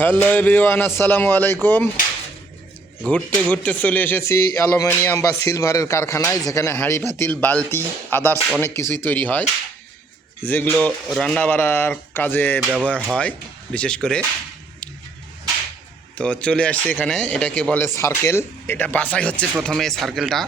Hello everyone, আসসালামু আলাইকুম। ঘুরতে ঘুরতে চলে এসেছি অ্যালুমিনিয়াম বা সিলভারের কারখানায়, যেখানে হাঁড়ি পাতিল বালতি আদার্স অনেক কিছুই তৈরি হয়, যেগুলো রান্না বাড়ার কাজে ব্যবহার হয় বিশেষ করে। তো চলে আসছে এখানে, এটাকে বলে সার্কেল। এটা বাছাই হচ্ছে প্রথমে সার্কেলটা,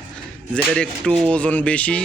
যেটার একটু ওজন বেশি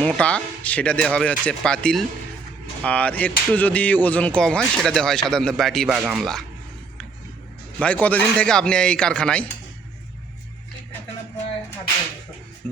মোটা সেটা দিয়ে হবে হচ্ছে পাতিল, আর একটু যদি ওজন কম হয় সেটা দিয়ে হয় সাধারণত বাটি বা গামলা। ভাই, কতদিন থেকে আপনি এই কারখানায়?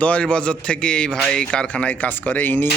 10 বছর থেকে এই ভাই কারখানায় কাজ করে। ইনি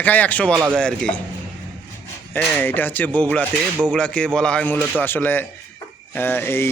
একাই 100 বলা যায় আর কি। হ্যাঁ, এটা হচ্ছে বগুড়াকে বলা হয় মূলত আসলে এই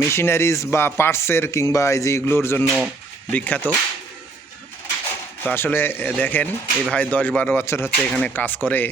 মেশিনারিজ বা পার্টসের কিংবা এই যেগুলোর জন্য বিখ্যাত। তো আসলে দেখেন, এই ভাই 10-12 বছর হচ্ছে এখানে কাজ করে।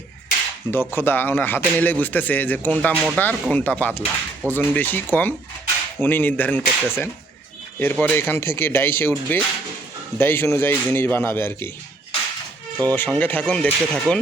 দক্ষতা ওনার হাতে নিলেই বুঝতেছে যে কোনটা মোটা আর কোনটা পাতলা, ওজন বেশি কম উনি নির্ধারণ করতেছেন। এরপরে এখান থেকে ডাইসে উঠবে, ডাইস অনুযায়ী জিনিস বানাবে আর কি। তো সঙ্গে থাকুন, দেখতে থাকুন।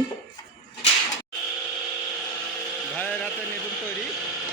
ভাইয়ের হাতে নিপুণ তৈরি,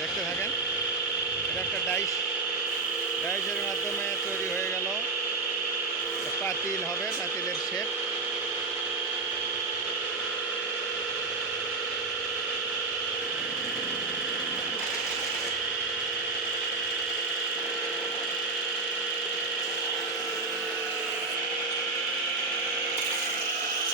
দেখতে থাকেন। এটা একটা ডাইসের মাধ্যমে তৈরি হয়ে গেল। পাতিল হবে, পাতিলের শেপ।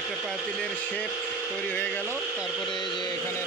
একটা পাতিলের শেপ তৈরি হয়ে গেল। তারপরে যে এখানে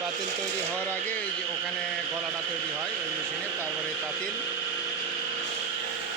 পাতিল তৈরি হওয়ার আগে এই যে ওখানে গলাটা তৈরি হয় ওই মেশিনে। তারপরে পাতিল।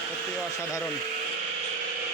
সত্যি অসাধারণ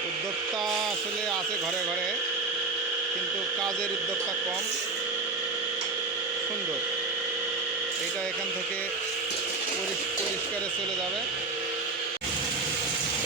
উদ্যোক্তা আসলে আছে ঘরে ঘরে, কিন্তু কাজের উদ্যোক্তা কম। সুন্দর। এটা এখান থেকে পরিষ্কারে চলে যাবে।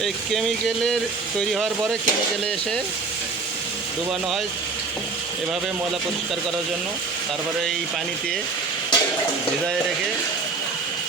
এই কেমিক্যালের তৈরি হওয়ার পরে কেমিক্যালে এসে ডুবানো হয় এভাবে ময়লা পরিষ্কার করার জন্য। তারপরে এই পানিতে ভিজায় রেখে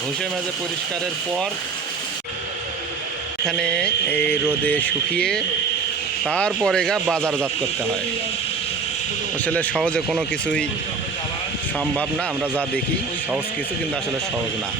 ঘষে মেজে পরিষ্কারের পর এখানে এই রোদে শুকিয়ে তারপরে বাজারজাত করতে হয়। আসলে সহজে কোনো কিছুই সম্ভব না, আমরা যা দেখি সহজ কিছু, কিন্তু আসলে সহজ না।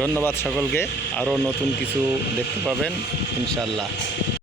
ধন্যবাদ সকলকে। আরও নতুন কিছু দেখতে পাবেন ইনশাল্লাহ।